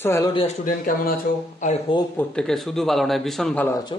So hello dear student, কেমন আছো? I hope প্রত্যেকে শুধু ভালো নয় ভীষণ ভালো আছো।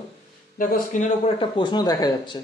দেখো স্ক্রিনের উপর একটা প্রশ্ন দেখা যাচ্ছে।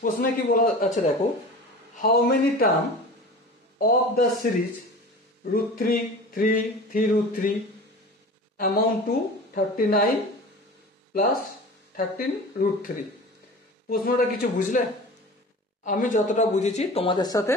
প্রশ্নে কি বলা আছে দেখো, how many term of the series √3 3 3√3 amount two 39 plus 13√3। প্রশ্নটা কিছু বুঝলে? আমি যতটা বুঝেছি তোমাদের সাথে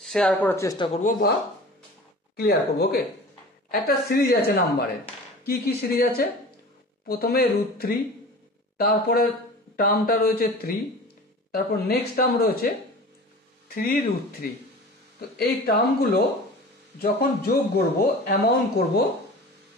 শেয়ার করার চেষ্টা করব বা ক্লিয়ার করবো। ওকে, একটা সিরিজ আছে নাম্বারের। কি কি সিরিজ আছে? প্রথমে √3, তারপরে টার্মটা রয়েছে 3, তারপর নেক্সট টার্ম রয়েছে 3√3। তো এই টার্মগুলো যখন যোগ করব, অ্যামাউন্ট করব,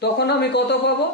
তখন আমি কত পাবো?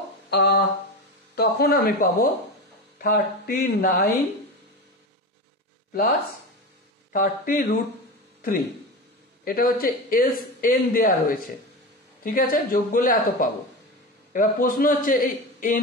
তখন আমি পাবো 39 প্লাস 30√3। এটা হচ্ছে SN দেয়া রয়েছে, ঠিক আছে? যোগ করলে এত পাবো। এবার প্রশ্ন হচ্ছে এই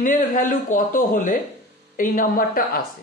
n এর ভ্যালু কত হলে এই নাম্বারটা আসে।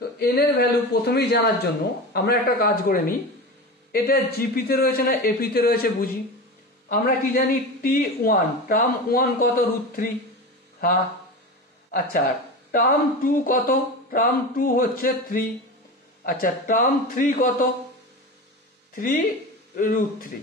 তো n এর ভ্যালু প্রথমেই জানার জন্য আমরা একটা কাজ করে নিই। এটা জিপিতে রয়েছে না এপিতে রয়েছে বুঝি। আমরা কি জানি? T1 টার্ম 1 কত? √3। হ্যাঁ, আচ্ছা টার্ম 2 কত? টার্ম 2 হচ্ছে 3। আচ্ছা টার্ম 3 কত? 3√3।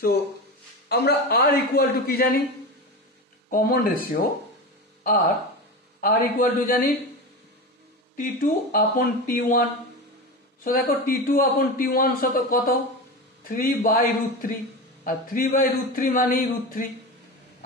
সো আমরা আর ইকুয়াল টু কি জানি? কমন রেশিও আর ইকুয়াল টু জানি T2/T1। সো দেখো T2/T1 কত? 3/√3। আর 3/√3 মানেই √3।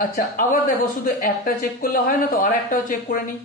আচ্ছা আবার দেখো, শুধু একটা চেক করলে হয় না তো, আর একটাও চেক করে নিই।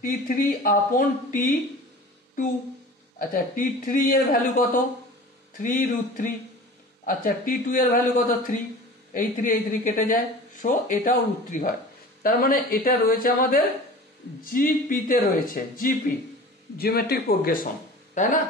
T3/T2। আচ্ছা T3 এর ভ্যালু কত? 3√3। আচ্ছা T2 এর ভ্যালু কত? 3। এই 3 কেটে যায়, সো এটাও √3 হয়। তার মানে এটা রয়েছে আমাদের জিপিতে রয়েছে, জিপি জিওমেট্রিক প্রোগ্রেশন, তাই না?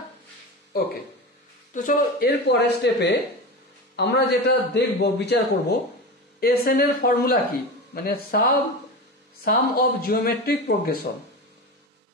ওকে, তো চলো এর পরের স্টেপে আমরা যেটা দেখব, বিচার করব, এসএন এর ফর্মুলা কি, মানে sum of geometric progression.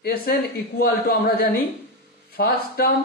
S n equal to আমরা জানি first term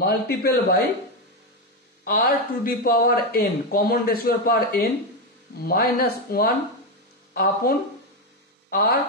multiple by r to the power n, common রেশিওর পাওয়ার n, -1 আপন r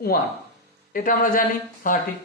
-1। এটা আমরা জানি। হ্যাঁ ঠিক।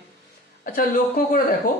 আচ্ছা লক্ষ্য করে দেখো,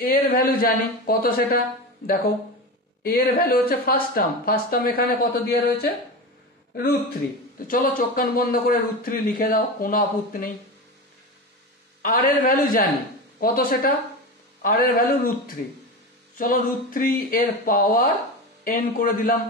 এর ভ্যালু জানি কত, সেটা দেখো। এর ভ্যালু হচ্ছে ফার্স্ট টার্ম এখানে কত দিয়ে রয়েছে? √3। তো চলো চোখ কান বন্ধ করে √3 লিখে দাও, কোনো আপত্তি নেই। আর এর ভ্যালু জানি কত, সেটা আর এর ভ্যালু √3। চলো √3 এর পাওয়ার n করে দিলাম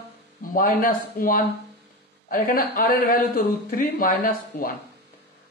-1। আর এখানে আর এর ভ্যালু তো √3 -1।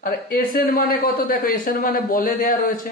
আর এসএন মানে কত? দেখো এসএন মানে বলে দেয়া রয়েছে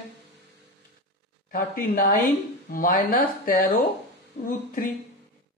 39 -13√3।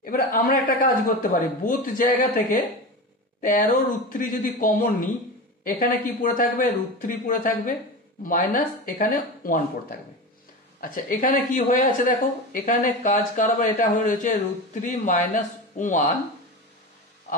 এবারে আমরা একটা কাজ করতে পারি, বোথ জায়গা থেকে 13√3 যদি কমন নিই, এখানে কি পড়ে থাকবে? √3 পড়ে থাকবে, মাইনাস এখানে 1 পড়ে থাকবে। আচ্ছা এখানে কি হয়ে আছে দেখো, এখানে কাজ কারবার এটা হয়ে রয়েছে √3 -1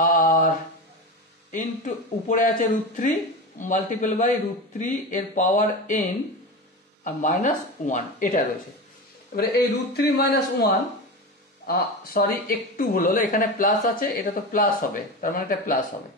আর ইনটু উপরে আছে √3 মাল্টিপল বাই √3 এর পাওয়ার n আর -1 এটা রয়েছে। এবারে এই √3 -1, সরি একটু ভুল হলো, এখানে প্লাস আছে, এটা তো প্লাস হবে, তার মানে এটা প্লাস হবে।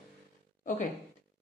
ওকে,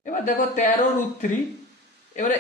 এবার দেখো 13√3। এবারে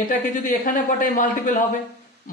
এটাকে যদি এখানে পাঠাই মাল্টিপল হবে,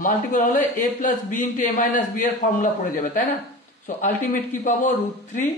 মাল্টিপল হলে a plus b into a minus b এর ফর্মুলা পড়ে যাবে, তাই না? সো আলটিমেট কি পাবো? √3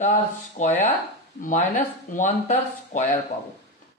তার স্কয়ার -1 তার স্কয়ার পাবো।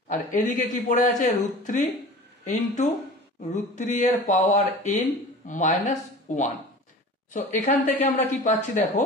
আর এদিকে কি পড়ে আছে? √3 ইন্টু √3 এর পাওয়ার n -1। সো এখান থেকে আমরা কি পাচ্ছি দেখো,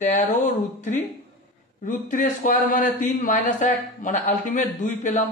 13√3 এর স্কয়ার মানে 3 -1 মানে আলটিমেট 2 পেলাম।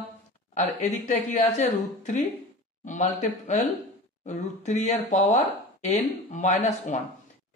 আর এদিকটা কি আছে? √3 মাল্টিপল √3 এর পাওয়ার n -1।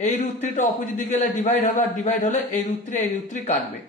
এই √3টা অপোজিট দিকে গেলে ডিভাইড হবে, আর ডিভাইড হলে এই √3 কাটবে।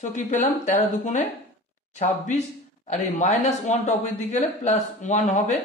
সো কি পেলাম? 13 দুগুণে 26, আর এই -1টা অপোজিট দিকে গেলে +1 হবে।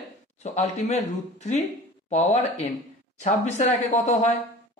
সো আলটিমেট √3 পাওয়ার n। 26 এর আগে কত হয়?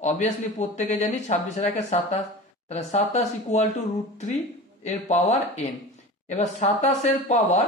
অবভিয়াসলি প্রত্যেকে জানি 26 এর আগে 27, তাহলে 27 ইকুয়াল টু √3 এর পাওয়ার n। এবার 27 এর পাওয়ার,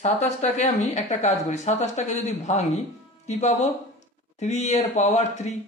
27টাকে আমি একটা কাজ করি, 27টাকে যদি ভাঙি কি পাবো? 3 এর পাওয়ার 3।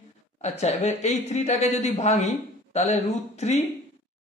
আচ্ছা এবার এই 3টাকে যদি ভাঙি তাহলে √3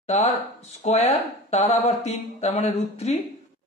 তার স্কোয়ার তার আবার 3, তার মানে √3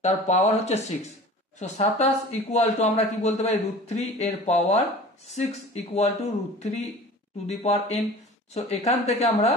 তার পাওয়ার হচ্ছে 6। সো 27 ইকুয়াল টু আমরা কি বলতে পারি √3 এর পাওয়ার 6 equal to √3 two the power n। So এখান থেকে আমরা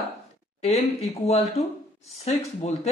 n ইকুয়াল টু 6 বলতে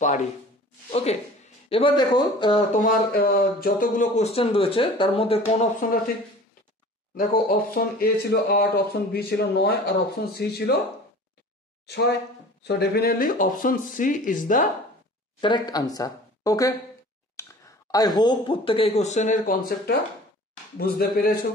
পারি। ওকে, এবার দেখো তোমার যতগুলো কোশ্চেন রয়েছে তার মধ্যে কোন অপশনটা ঠিক। দেখো অপশন এ ছিল 8, অপশন বি ছিল 9 আর অপশন সি ছিল 6। So definitely option C is the correct answer. Okay, I hope প্রত্যেকে এই কোশ্চেনের কনসেপ্টটা বুঝতে পেরেছো।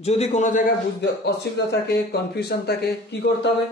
যদি কোনো জায়গায় বুঝতে অসুবিধা থাকে, কনফিউশন থাকে, কি করতে হবে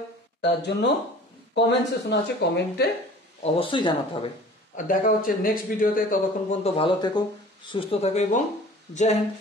তার জন্য কমেন্ট সেকশন আছে, কমেন্টে অবশ্যই জানাতে হবে। আর দেখা হচ্ছে নেক্সট ভিডিওতে, ততক্ষণ পর্যন্ত ভালো থেকো, সুস্থ থাকো এবং জয় হিন্দ।